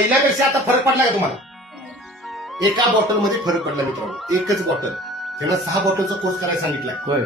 पहिल्यापेक्षा आता फरक पडला का तुम्हाला? एका बॉटलमध्ये फरक पडला मित्रांनो, एकच बॉटल. त्यांना 6 बॉटलचा कोर्स करायला सांगितलाय. होय.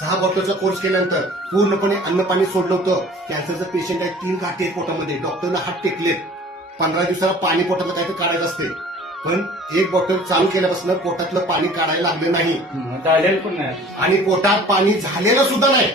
6 बॉटलचा कोर्स केल्यानंतर पूर्णपणे अन्न पाणी सोडलं होतं. कॅन्सरचं पेशंट आहे, 3 गाठी आहेत पोटामध्ये, डॉक्टरला हात टेकलेत. 15 दिवसाला पाणी पोटातलं काहीतरी काढायचं असते, पण एक बॉटल चालू केल्यापासून पोटातलं पाणी काढायला लागलं नाही झालेलं पण नाही आणि पोटात पाणी झालेलं सुद्धा नाही.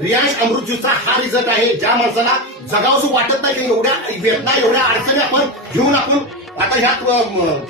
रियांश अमृत ज्यूसचा हा रिझल्ट आहे. ज्या माणसाला जगावंसं वाटत नाही की एवढ्या वेदना एवढ्या अडचणी आपण घेऊन आपण आता ह्यात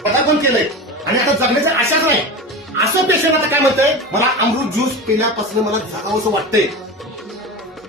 पदार्पण केलंय आणि आता जगण्याच्या आशाच नाही, असं पेशंट आता काय म्हणतंय, मला अमृत ज्यूस पिल्यापासून मला जगावंसं वाटतंय.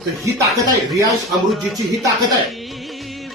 तर ही ताकद आहे रियांश अमृत ज्यूसची, ही ताकद आहे.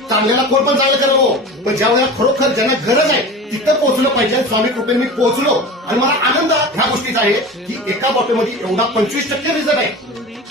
चांगल्याला कोण पण चांगलं करत हो, पण ज्या वेळेला खरोखर ज्यांना गरज आहे तिथं पोहोचलं पाहिजे. स्वामी कृपेने मी पोहोचलो आणि मला आनंद ह्या गोष्टीचा आहे की एका बॉटलमध्ये एवढा 25% रिझल्ट आहे.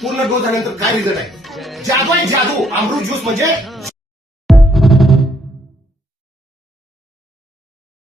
पूर्ण डोस झाल्यानंतर काय रिझल्ट आहे, जादू आहे जादू. अमृत ज्यूस म्हणजे